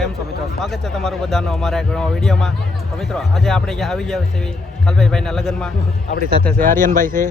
કેમ છો મિત્રો? સ્વાગત છે તમારું બધાનો અમારા એક નવા વિડીયોમાં. તો મિત્રો આજે આપણે અહીંયા આવી ગયા છે ખાલભાઈના લગ્નમાં. આપણી સાથે છે આર્યનભાઈ છે,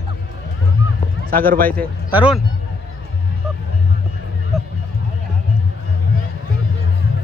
સાગરભાઈ છે,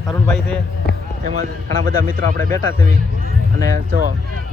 તરુણભાઈ છે, તેમજ ઘણા બધા મિત્રો આપણે બેઠા છે અને જો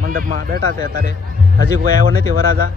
મંડપમાં બેઠા છે. અત્યારે હજી કોઈ આવ્યો નથી વરાજા,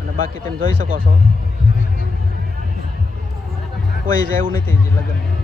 અને બાકી તમે જોઈ શકો છો કોઈ જ આવ્યું નથી હજી લગ્નમાં.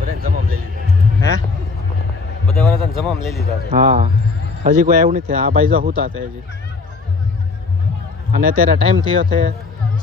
બધાને જમામ લઈ લીધા. હે બધા વરાજાને જમામ લઈ લીધા છે. હા, હજી કોઈ આવ્યું નથી. આ ભાઈ જો હુતા છે હજી, અને અત્યારે ટાઈમ થયો છે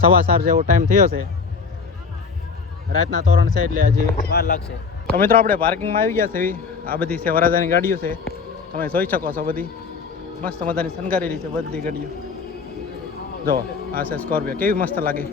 4:15 જેવો ટાઈમ થયો છે. રાતના તોરણ છે એટલે હજી વાર લાગશે. તો મિત્રો આપણે પાર્કિંગમાં આવી ગયા છે. આ બધી છે વરાજાની ગાડીઓ છે, તમે જોઈ શકો છો. બધી મસ્ત મજાની શણગારેલી છે બધી ગાડીઓ. જો આ છે સ્કોર્પિયો, કેવી મસ્ત લાગે.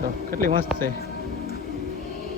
જો કેટલી મસ્ત છે,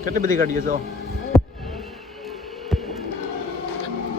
કેટલી બધી ગાડીઓ. જો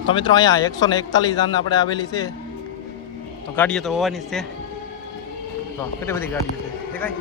તો મિત્રો અહીંયા 141 જાન આપણે આવેલી છે, તો ગાડીઓ તો હોવાની જ છે. તો કેટલી બધી ગાડીઓ છે દેખાય.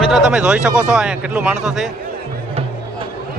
મિત્રો તમે જોઈ શકો છો અહીંયા કેટલું માણસો છે,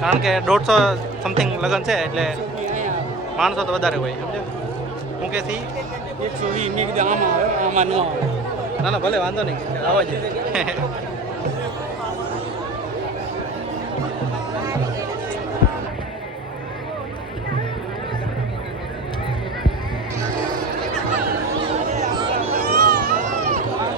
કારણ કે 150 સમથિંગ લગ્ન છે એટલે માણસો તો વધારે હોય. સમજો હું કે 120 આમાં ન આવે. ના ના ભલે વાંધો નહીં, આવવા જ.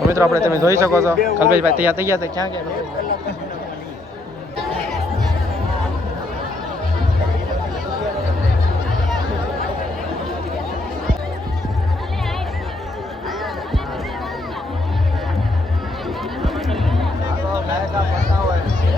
તો મિત્રો આપણે તમે જોઈ શકો છો કલ્પેશભાઈ તૈયાર થઈ ગયા છે. ક્યાં ગયા?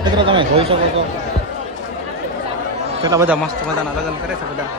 મિત્રો તમે જોઈ શકો છો કેટલા બધા મસ્ત મજાના લગ્ન કરે છે બધા.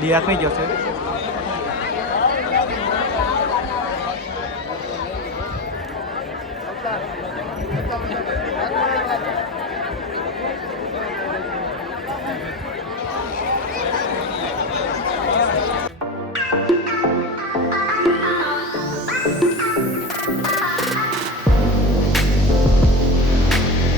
દી હાથ નહીં ગયો છે.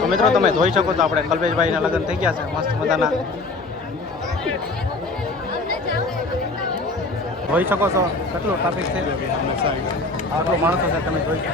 તો મિત્રો તમે જોઈ શકો છો આપણે કલ્પેશભાઈના લગ્ન થઈ ગયા છે મસ્ત મજાના. જોઈ શકો છો કેટલું ટ્રાફિક છે, આટલો માણસો છે તમે જોઈ શકો.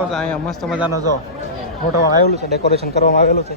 અહીંયા મસ્ત મજાનો જો મોટો આવેલું છે, ડેકોરેશન કરવામાં આવેલું છે.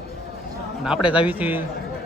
અને આપણે જ આવી છીએ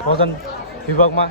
ભોજન વિભાગમાં.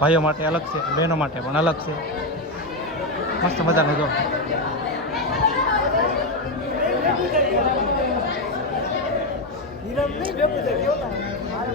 ભાઈઓ માટે અલગ છે, બહેનો માટે પણ અલગ છે. મસ્ત મજાનું જો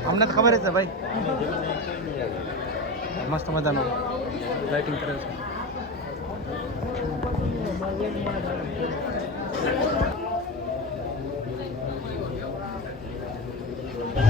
અમને તો ખબર જ છે ભાઈ. મસ્ત મજાનું લાઇટિંગ કરે છે.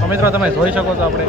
તો મિત્રો તમે જોઈ શકો છો આપણે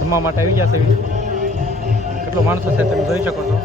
જમવા માટે આવી ગયા છે. કેટલો માણસો છે તમે જોઈ શકો છો.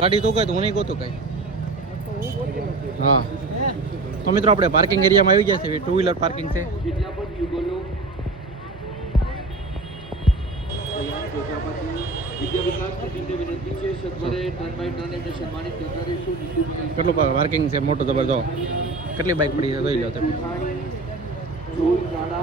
ગાડી તો કઈ હું નહીં ગોતું કઈ. હા તો મિત્રો આપણે પાર્કિંગ એરિયામાં આવી ગયા છે. 2 વ્હીલર પાર્કિંગ છે. કેટલું પાર્કિંગ છે મોટું જબરદસ્ત. કેટલી બાઇક પડી છે જોઈ લો તમે.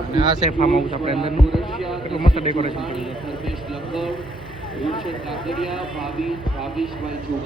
અને આ છે ફાર્મ હાઉસ આપણે અંદરનું. કેટલું મસ્ત ડેકોરેશન કર્યું છે.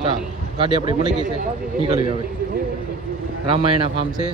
ચાલ ગાડી આપણી મળી ગઈ છે, નીકળવી હવે. રામાયણા ફાર્મ છે.